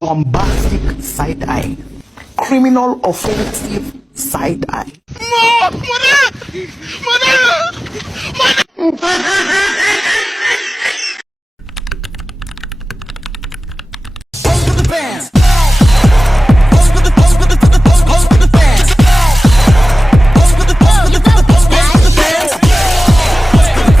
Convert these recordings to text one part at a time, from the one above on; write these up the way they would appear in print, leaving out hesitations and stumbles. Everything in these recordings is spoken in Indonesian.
bombastic side eye, criminal offensive side eye.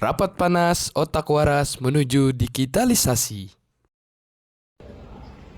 Rapat panas, otak waras menuju digitalisasi.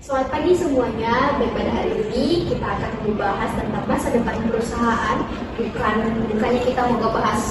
Selamat pagi semuanya, dan pada hari ini kita akan membahas tentang masa depan perusahaan. Bukannya kita mau ngebahas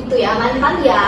itu ya, mantan ya,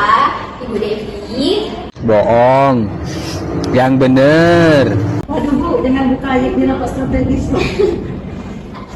Ibu Devi. Bohong, yang bener. Waduh Bu, dengan buka di rapat strategis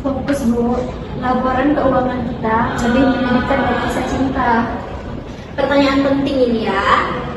fokus Bu, laporan keuangan kita lebih menyedihkan dari kisah cinta. Pertanyaan penting ini ya,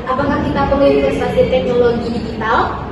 apakah kita perlu investasi teknologi digital?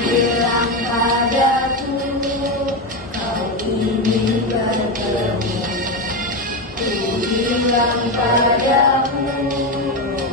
Bilang padaku, kau ingin bertemu. Ku bilang padamu,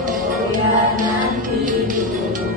oh ya nanti dulu.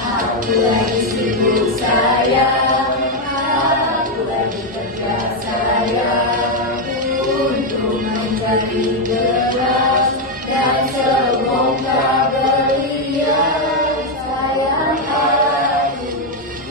Aku lagi sibuk sayang, aku lagi kerja sayang, untuk mencari gelas dan sebongkah berlian. Sayang aku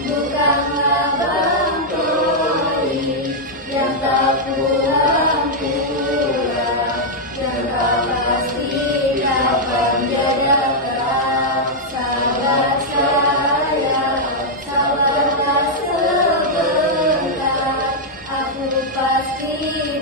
bukanlah Bang Toy yang tak pulang-pulang, yang tak pasti kapan dia datang. Sabar sayang, sabarlah sebentar, aku pasti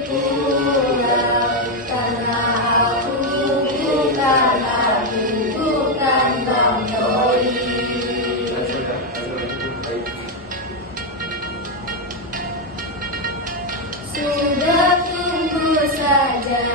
pulang, karena aku bukan Bang Toy. Sudah tunggu saja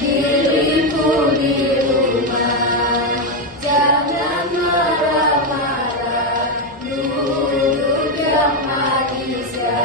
diriku di rumah, jangan marah-marah, duduk yang manis ya.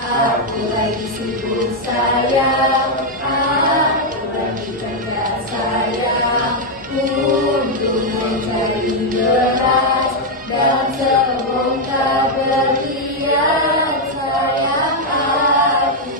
Aku lagi sibuk sayang, aku lagi kerja sayang, untuk mencari beras dan sebongkah berlian. Sayang aku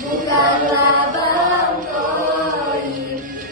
bukanlah Bang Toy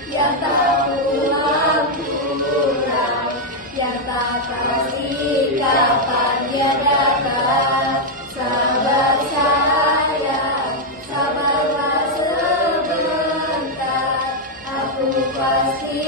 yang tak pulang-pulang, yang tak pasti kapan dia datang. Sabar sayang, sabarlah sebentar, aku pasti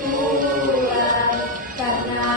pulang, karena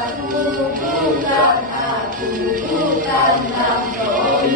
aku bukan Bang Toy.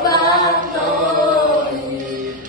Bang Toy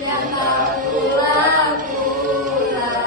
yang tak pulang-pulang,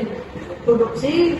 Din. Produksi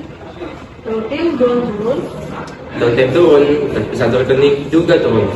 rutin turun. Dotem turun, tapi saldo rekening juga turun.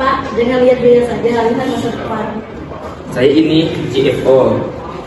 Pak, jangan lihat biaya saja, lihat masa depan. Saya ini CFO.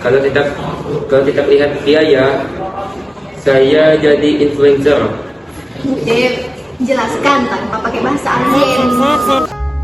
Kalau tidak lihat biaya, saya jadi influencer. Bu Dev, jelaskan tanpa pakai bahasa asing.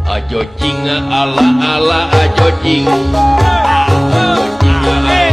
Ajo cing ala ala ajo cing. Ajo cing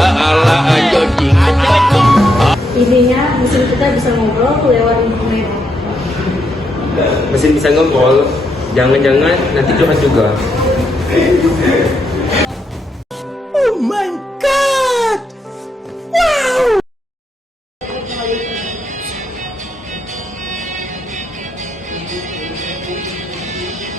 ala ajo cing. Intinya mesin kita bisa ngobrol lewat internet. Mesin bisa ngobrol, jangan-jangan nanti curhat juga.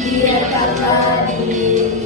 Biarkanlah diri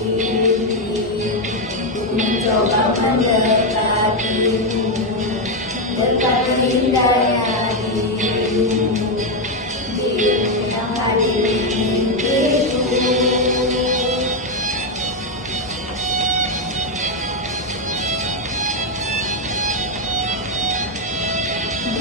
mencoba mendekatimu, dekati indahnya dirimu, dirimu yang hadir di mimpiku.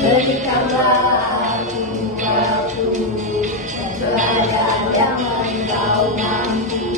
Berikanlah aku waktu dan keadaan yang engkau mampu,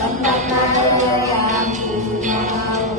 tempat mana yang ku mau,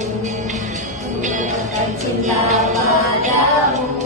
mendapatkan cinta padamu.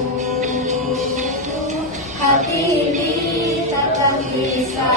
Hati ini takkan bisa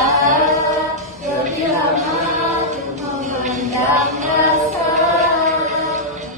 lebih lama untuk memendam rasa,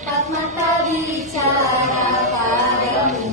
empat mata bicara padamu.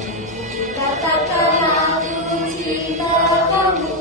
Katakan aku cinta kamu,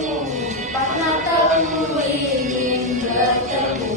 empat mataku ingin bertemu,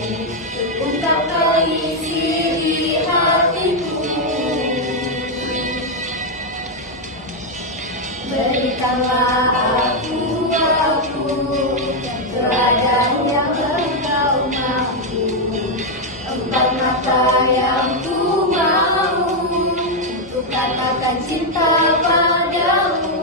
ungkapkan isi di hatiku. Berikanlah aku keadaan yang engkau mampu, empat mata yang ku mau, untuk katakan cinta padamu.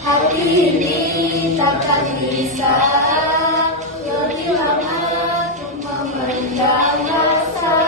Hati ini takkan bisa lebih lama untuk memendam rasa,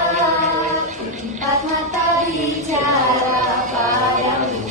empat mata bicara padamu.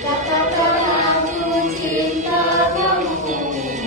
Katakan aku cinta kamu,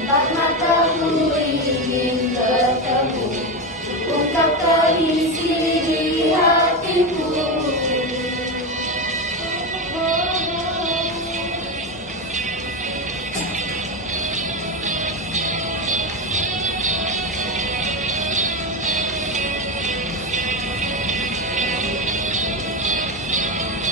empat mataku ingin bertemu, ungkapkan isi di hatiku.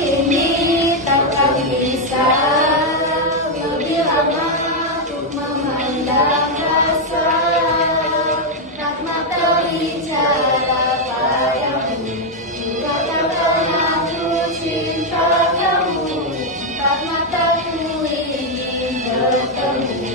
Ini takkan bisa lebih lama untuk memendam rasa, empat mata bicara padamu. Katakan aku cinta kamu, empat mataku ingin bertemu,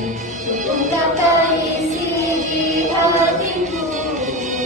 ungkapkan isi di hatiku.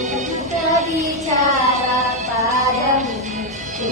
Kita bicara padamu,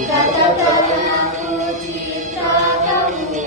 katakan aku cinta kamu,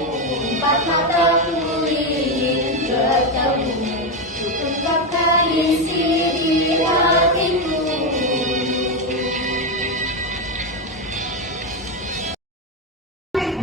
empat mataku ingin bertemu, ungkapkan isi di hatiku.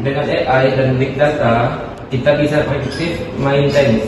Dengan AI dan Big Data, kita bisa prediktif main tenis.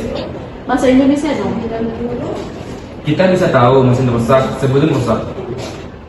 Bahasa Indonesia dong. Kita bisa tahu mesin rusak sebelum rusak.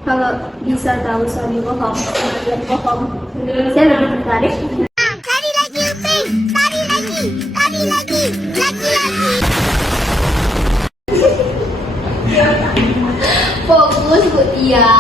Kalau bisa tahu suami bohong, kemudian bohong, saya lebih tertarik. Fokus Bu Tia.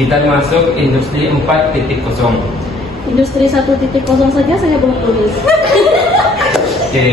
Kita masuk industri 4.0. Industri 1.0 saja saya belum tulis. Oke.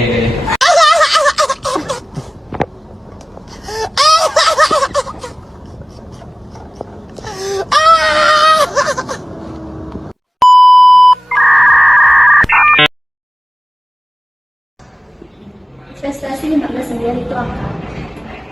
Prestasi 15 itu apa?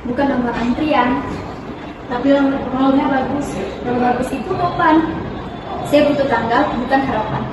Bukan nomor antrian, tapi nomornya bagus. Nomor bagus itu kapan? Saya butuh tanggal, bukan harapan.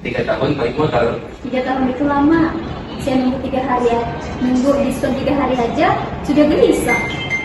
3 tahun balik modal. 3 tahun itu lama. Saya nunggu 3 hari, nunggu diskon 3 hari aja sudah gelisah.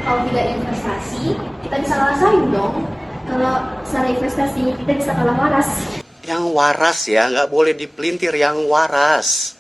Kalau tidak investasi, kita bisa kalah saing dong. Kalau secara investasi kita bisa kalah waras. Yang waras ya, nggak boleh dipelintir yang waras.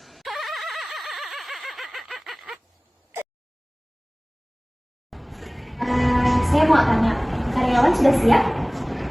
Saya mau tanya, karyawan sudah siap?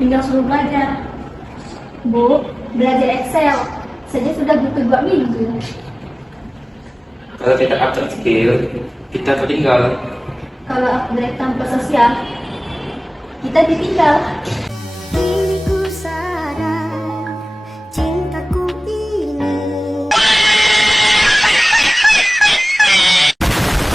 Tinggal suruh belajar. Bu, belajar Excel saja sudah butuh 2 minggu. Kalau kita upgrade skill, kita tertinggal. Kalau upgrade tanpa sosial, kita ditinggal. Diriku sadar cintaku ini.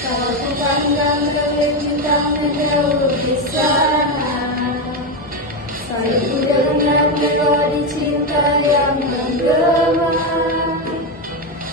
Kalau ku pandang dari bintang jauh di sana, saya dengar melodi cinta yang menggema,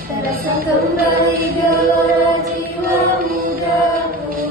terasa kembali gelora jiwa mudaku,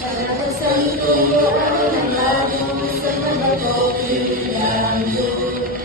karena tersentuh dengan lagu sebagai kopi dangdut,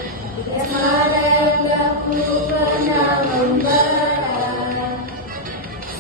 asmara yang dahulu pernah membara.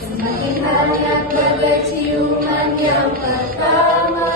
Semakin hangat bagai ciuman yang pertama,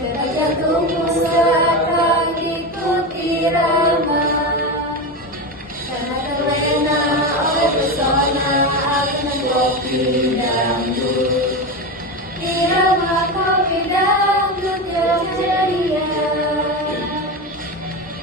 detak jantungku seakan ikut irama, karena terlena oleh pesona akan kopi dangdut. Irama kopi dangdut yang ceria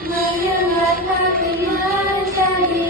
menyengat hati menjadi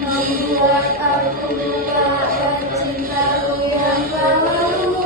membuat aku lupakan cintaku yang lalu,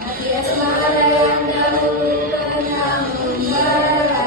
hati asmara yang dahulu pernah membara.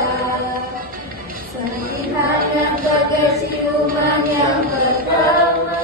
Semakin hangat bagai ciuman yang pertama,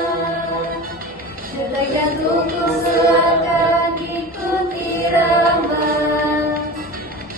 detak jantungku seakan ikut irama,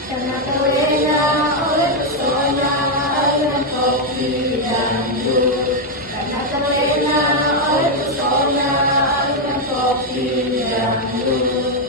karena terlena oleh pesona aliran kopi dangdut. Terlena oleh pesona aliran kopi dangdut.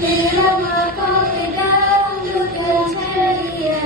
Irama kopi dangdut yang ceria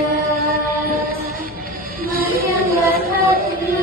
menyengat hati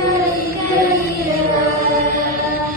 menjadi gerak,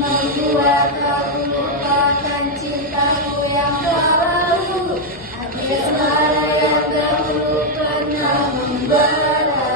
membuat aku lupakan cintaku yang lalu, hati asmara yang dahulu pernah membara.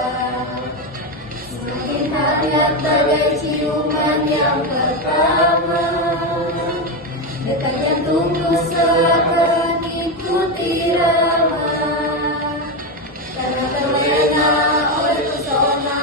Semakin hangat bagai ciuman yang pertama, detak jantungku seakan ikut irama, karena terlena oleh pesona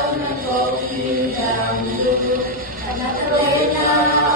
aliran kopi dangdut, karena terlena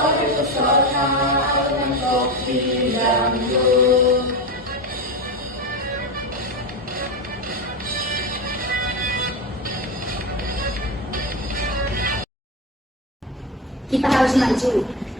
oleh pesona aliran kopi dangdut. Kita harus maju,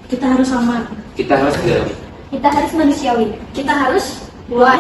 kita harus aman, Kita harus girl. kita harus manusiawi, kita harus buat.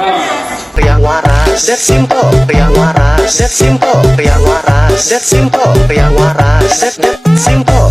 Yang waras, that simple. Yang waras, that simple. Yang waras, that simple. Yang waras, that simple.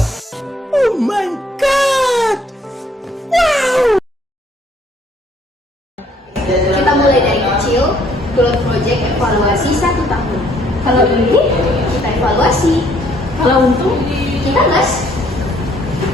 Oh my god! Wow! Kita mulai dari kecil, pilot project evaluasi 1 tahun. Kalau ini, Kita evaluasi, kalau untung, kita gas.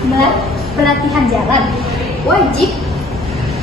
benar. Pelatihan jalan. Wajib.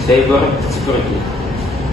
Cyber security.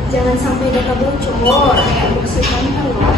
Jangan sampai data bocor kayak bukti kantor loh.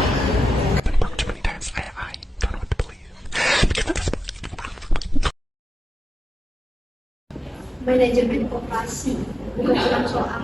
Manajemen operasi bukan cuma soal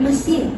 mesin,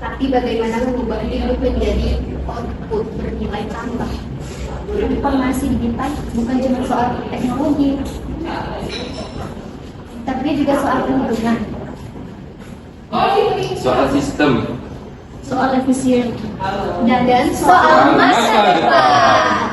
tapi bagaimana mengubah input menjadi output bernilai tambah. Informasi digital bukan cuma soal teknologi, tapi juga soal perlindungan, Soal sistem. soal efisien, Dan soal masa depan.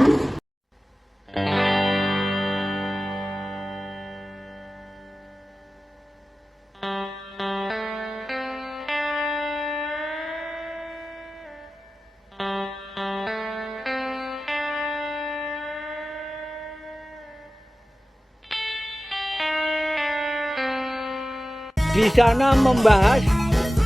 Di sana membahas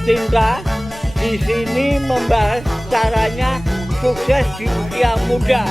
cinta, di sini membahas caranya sukses di usia muda.